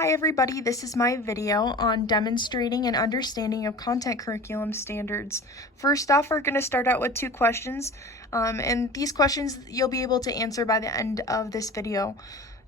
Hi everybody, this is my video on demonstrating an understanding of content curriculum standards. First off, we're going to start out with two questions, and these questions you'll be able to answer by the end of this video.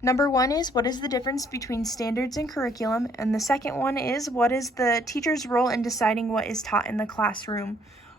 Number one is, what is the difference between standards and curriculum? And the second one is, what is the teacher's role in deciding what is taught in the classroom?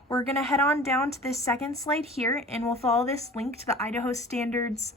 We're going to head on down to this second slide here, and we'll follow this link to the Idaho Standards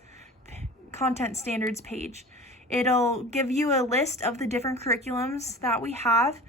Content Standards page. It'll give you a list of the different curriculums that we have,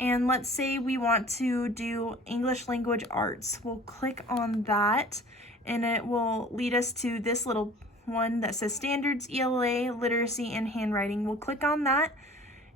and let's say we want to do English language arts. We'll click on that and it will lead us to this little one that says standards, ELA, literacy, and handwriting. We'll click on that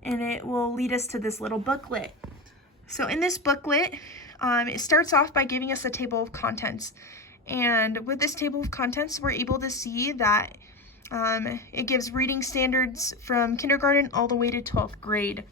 and it will lead us to this little booklet. So in this booklet, it starts off by giving us a table of contents, and with this table of contents we're able to see that it gives reading standards from kindergarten all the way to 12th grade.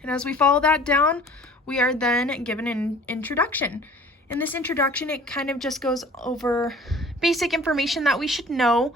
And as we follow that down, we are then given an introduction. In this introduction, it kind of just goes over basic information that we should know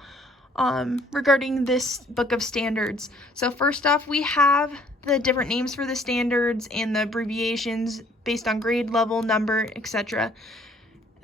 regarding this book of standards. So first off, we have the different names for the standards and the abbreviations based on grade level, number, etc.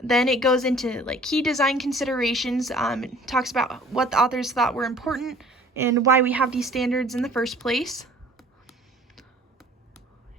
Then it goes into like key design considerations, it talks about what the authors thought were important and why we have these standards in the first place.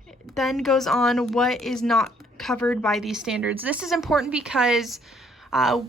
It then goes on what is not covered by these standards. This is important because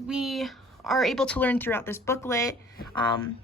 we are able to learn throughout this booklet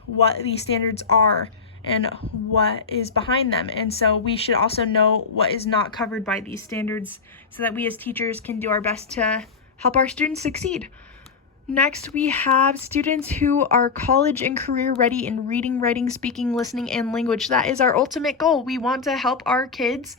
what these standards are and what is behind them. And so we should also know what is not covered by these standards so that we as teachers can do our best to help our students succeed. Next, we have students who are college and career ready in reading, writing, speaking, listening, and language. That is our ultimate goal. We want to help our kids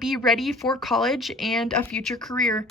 be ready for college and a future career.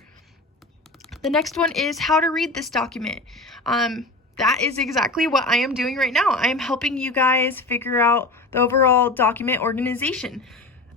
The next one is how to read this document. That is exactly what I am doing right now. I am helping you guys figure out the overall document organization.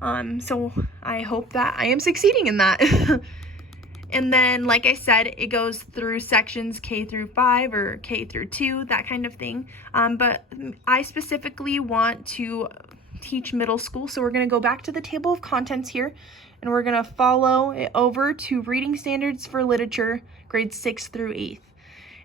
So I hope that I am succeeding in that. And then, like I said, it goes through sections K through 5 or K through 2, that kind of thing. But I specifically want to teach middle school, so we're going to go back to the table of contents here, and we're going to follow it over to reading standards for literature, grades 6 through 8th.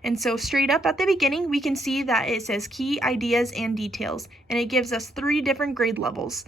And so straight up at the beginning, we can see that it says key ideas and details, and it gives us 3 different grade levels.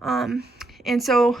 And so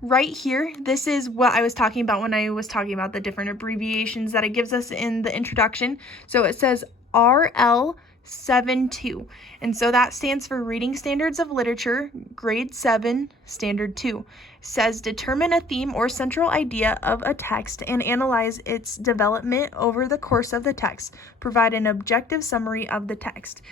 right here, this is what I was talking about when I was talking about the different abbreviations that it gives us in the introduction. So it says RL72, and so that stands for Reading Standards of Literature, Grade 7, Standard 2. It says determine a theme or central idea of a text and analyze its development over the course of the text. Provide an objective summary of the text.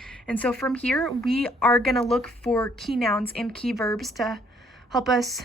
And so from here, we are going to look for key nouns and key verbs to help us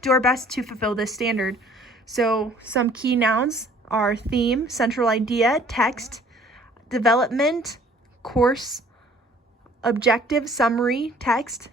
do our best to fulfill this standard. So some key nouns are theme, central idea, text, development, course, objective, summary, text.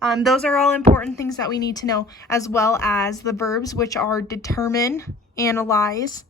Those are all important things that we need to know, as well as the verbs, which are determine, analyze,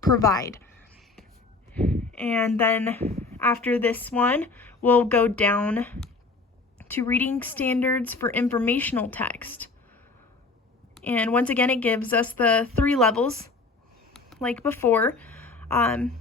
provide. And then after this one, we'll go down to reading standards for informational text. And once again, it gives us the 3 levels like before. And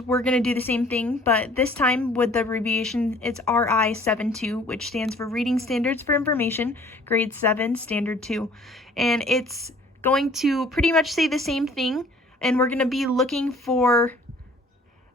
we're going to do the same thing, but this time with the abbreviation, it's RI72, which stands for Reading Standards for Information, Grade 7, Standard 2. And it's going to pretty much say the same thing, and we're going to be looking for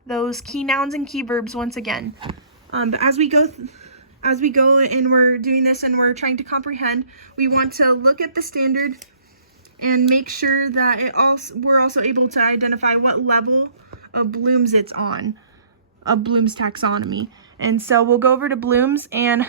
those key nouns and key verbs once again. But as we go and we're doing this and we're trying to comprehend, we want to look at the standard and make sure that we're also able to identify what level of Bloom's it's on, of Bloom's taxonomy. And so we'll go over to Bloom's, and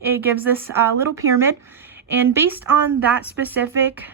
it gives this little pyramid, and based on that specific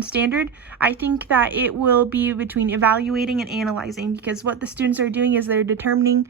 standard, I think that it will be between evaluating and analyzing, because what the students are doing is they're determining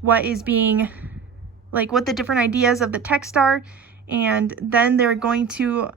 what is being, like what the different ideas of the text are, and then they're going to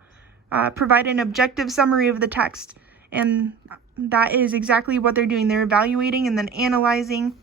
provide an objective summary of the text. And that is exactly what they're doing. They're evaluating and then analyzing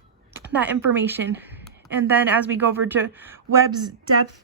that information. And then as we go over to Webb's depth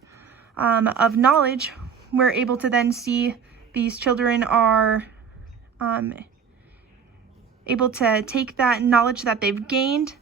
of knowledge, we're able to then see these children are able to take that knowledge that they've gained,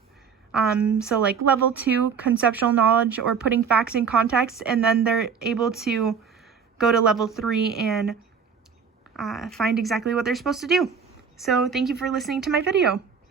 so like level 2 conceptual knowledge or putting facts in context, and then they're able to go to level 3 and find exactly what they're supposed to do. So thank you for listening to my video.